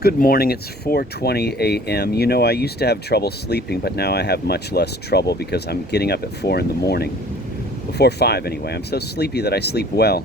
Good morning. It's 4:20 a.m. You know, I used to have trouble sleeping, but now I have much less trouble because I'm getting up at 4 in the morning. Before 5 anyway. I'm so sleepy that I sleep well.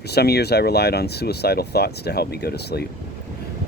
For some years I relied on suicidal thoughts to help me go to sleep.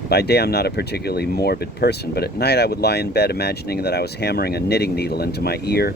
By day I'm not a particularly morbid person, but at night I would lie in bed imagining that I was hammering a knitting needle into my ear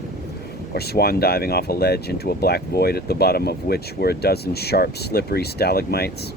or swan diving off a ledge into a black void at the bottom of which were a dozen sharp, slippery stalagmites.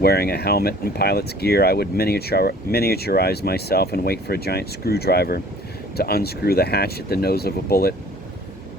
Wearing a helmet and pilot's gear, I would miniaturize myself and wait for a giant screwdriver to unscrew the hatch at the nose of a bullet.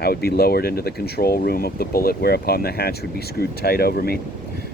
I would be lowered into the control room of the bullet, whereupon the hatch would be screwed tight over me.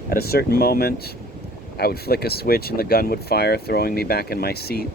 At a certain moment, I would flick a switch and the gun would fire, throwing me back in my seat.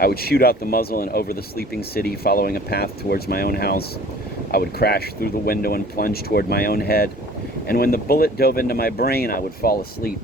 I would shoot out the muzzle and over the sleeping city, following a path towards my own house. I would crash through the window and plunge toward my own head. And when the bullet dove into my brain, I would fall asleep.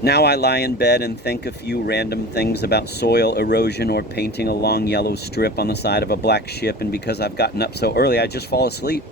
Now I lie in bed and think a few random things about soil erosion or painting a long yellow strip on the side of a black ship, and because I've gotten up so early, I just fall asleep.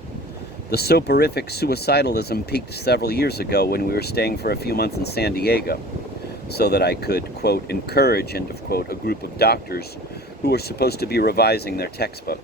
The soporific suicidalism peaked several years ago when we were staying for a few months in San Diego, so that I could, quote, encourage, end of quote, a group of doctors who were supposed to be revising their textbook.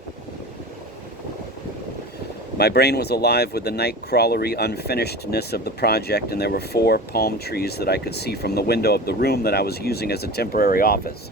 My brain was alive with the night-crawlery unfinishedness of the project, and there were 4 palm trees that I could see from the window of the room that I was using as a temporary office.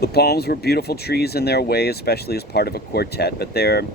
The palms were beautiful trees in their way, especially as part of a quartet, but there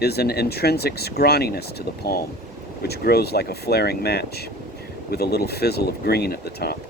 is an intrinsic scrawniness to the palm, which grows like a flaring match, with a little fizzle of green at the top.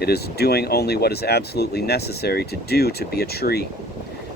It is doing only what is absolutely necessary to do to be a tree,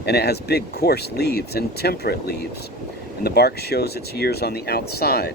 and it has big, coarse leaves and temperate leaves, and the bark shows its years on the outside,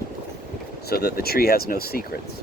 so that the tree has no secrets.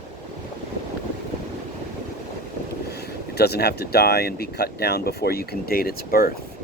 It doesn't have to die and be cut down before you can date its birth.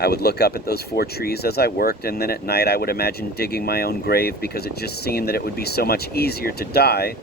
I would look up at those 4 trees as I worked, and then at night I would imagine digging my own grave, because it just seemed that it would be so much easier to die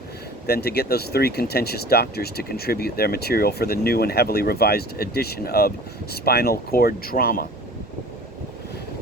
than to get those 3 contentious doctors to contribute their material for the new and heavily revised edition of Spinal Cord Trauma.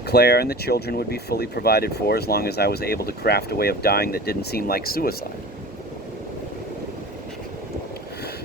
Claire and the children would be fully provided for as long as I was able to craft a way of dying that didn't seem like suicide.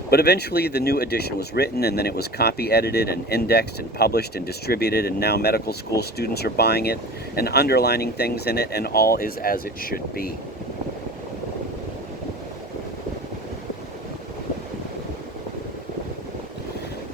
But eventually the new edition was written, and then it was copy-edited and indexed and published and distributed, and now medical school students are buying it and underlining things in it, and all is as it should be.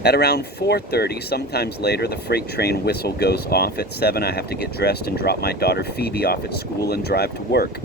At around 4:30, sometimes later, the freight train whistle goes off. At 7, I have to get dressed and drop my daughter Phoebe off at school and drive to work.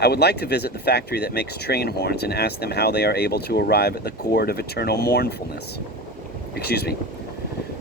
I would like to visit the factory that makes train horns and ask them how they are able to arrive at the chord of eternal mournfulness.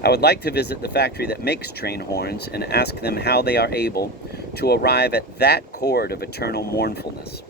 I would like to visit the factory that makes train horns and ask them how they are able to arrive at that chord of eternal mournfulness.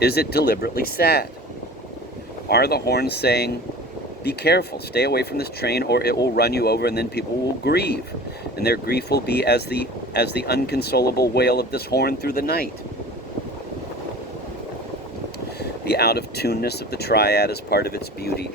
Is it deliberately sad? Are the horns saying, "Be careful, stay away from this train or it will run you over," and then people will grieve, and their grief will be as the unconsolable wail of this horn through the night? The out-of-tuneness of the triad is part of its beauty.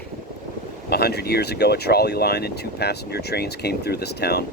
100 years ago, a trolley line and 2 passenger trains came through this town.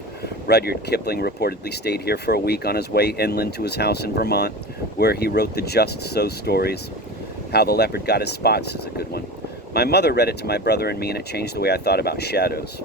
Rudyard Kipling reportedly stayed here for a week on his way inland to his house in Vermont, where he wrote the Just So stories. How the Leopard Got His Spots is a good one. My mother read it to my brother and me, and it changed the way I thought about shadows.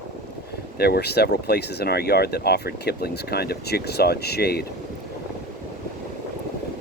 There were several places in our yard that offered Kipling's kind of jigsawed shade.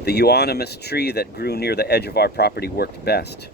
The euonymus tree that grew near the edge of our property worked best.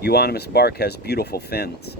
Euonymus bark has beautiful fins.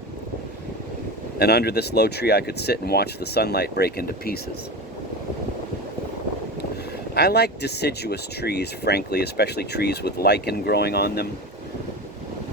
And under this low tree I could sit and watch the sunlight break into pieces. I like deciduous trees, frankly, especially trees with lichen growing on them.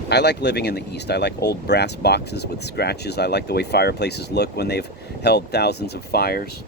I like living in the East. I like old brass boxes with scratches. I like the way fireplaces look when they've held thousands of fires.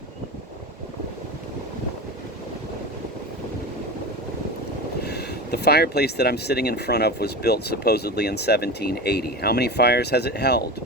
The fireplace that I'm sitting in front of was built supposedly in 1780. How many fires has it held?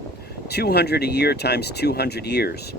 200 a year times 200 years.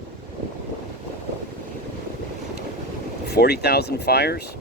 40,000 fires?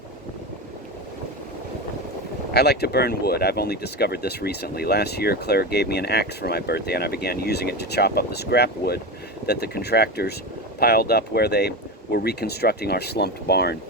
I like to burn wood. I've only discovered this recently. Last year, Claire gave me an axe for my birthday, and I began using it to chop up the scrap wood that the contractors piled up where they were reconstructing our slumped barn.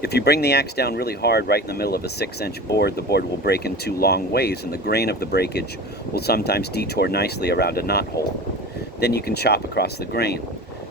If If you bring the axe down really hard right in the middle of a 6-inch board, the board will break in 2 long ways, and the grain of the breakage will sometimes detour nicely around a knot hole. Then you can chop across the grain.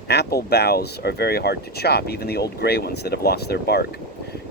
Apple boughs are very hard to chop, even the old gray ones that have lost their bark.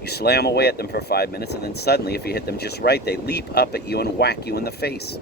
You slam away at them for 5 minutes, and then suddenly, if you hit them just right, they leap up at you and whack you in the face.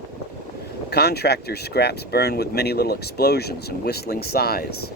Contractors' scraps burn with many little explosions and whistling sighs.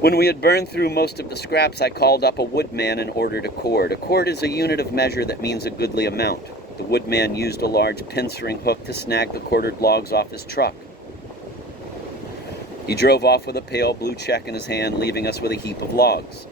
When we had burned through most of the scraps, I called up a woodman and ordered a cord. A cord is a unit of measure that means a goodly amount. The woodman used a large pincering hook to snag the corded logs off his truck. He drove off with a pale blue check in his hand, leaving us with a heap of logs.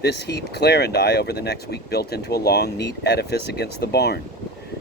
This heap Claire and I, over the next week, built into a long, neat edifice against the barn.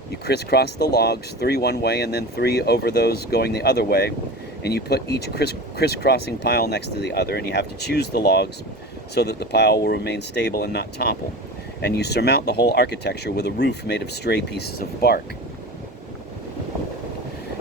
You crisscross the logs, 3 one way and then 3 over those going the other way, and you put each crisscrossing pile next to the other, and you have to choose the logs so that the pile will remain stable and not topple. And you surmount the whole architecture with a roof made of stray pieces of bark.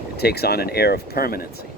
It takes on an air of permanency,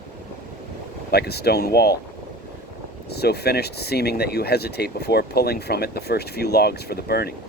like a stone wall, so finished seeming that you hesitate before pulling from it the first few logs for the burning.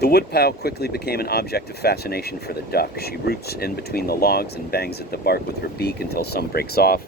The woodpile quickly became an object of fascination for the duck. She roots in between the logs and bangs at the bark with her beak until some breaks off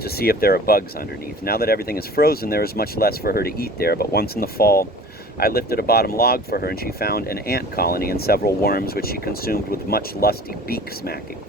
to see if there are bugs underneath. Now that everything is frozen, there is much less for her to eat there, but once in the fall, I lifted a bottom log for her, and she found an ant colony and several worms, which she consumed with much lusty beak smacking.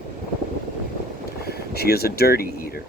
She is a dirty eater.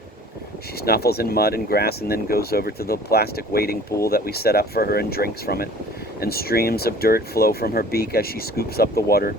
She snuffles in mud and grass and then goes over to the plastic wading pool that we set up for her and drinks from it, and streams of dirt flow from her beak as she scoops up the water.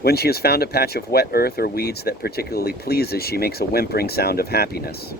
When she has found a patch of wet earth or weeds that particularly pleases, she makes a whimpering sound of happiness,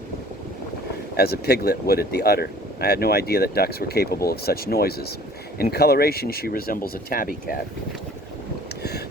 as a piglet would at the udder. I had no idea that ducks were capable of such noises. In coloration, she resembles a tabby cat.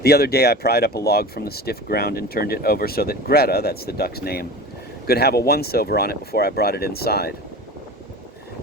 The other day, I pried up a log from the stiff ground and turned it over so that Greta, that's the duck's name, could have a once-over on it before I brought it inside.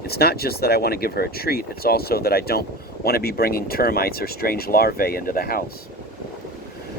It's not just that I want to give her a treat, it's also that I don't want to be bringing termites or strange larvae into the house.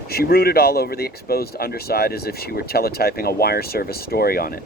She rooted all over the exposed underside as if she were teletyping a wire service story on it.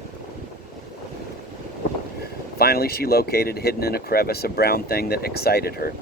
Finally, she located, hidden in a crevice, a brown thing that excited her.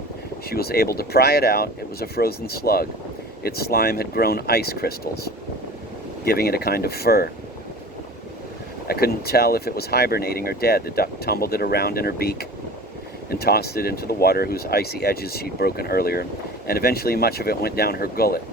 She was able to pry it out. It was a frozen slug. Its slime had grown ice crystals, giving it a kind of fur. I couldn't tell if it was hibernating or dead. The duck tumbled it around in her beak and tossed it into the water whose icy edges she'd broken earlier, and eventually much of it went down her gullet.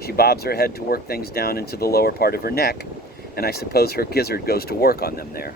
She bobs her head to work things down into the lower part of her neck, and I suppose her gizzard goes to work on them there.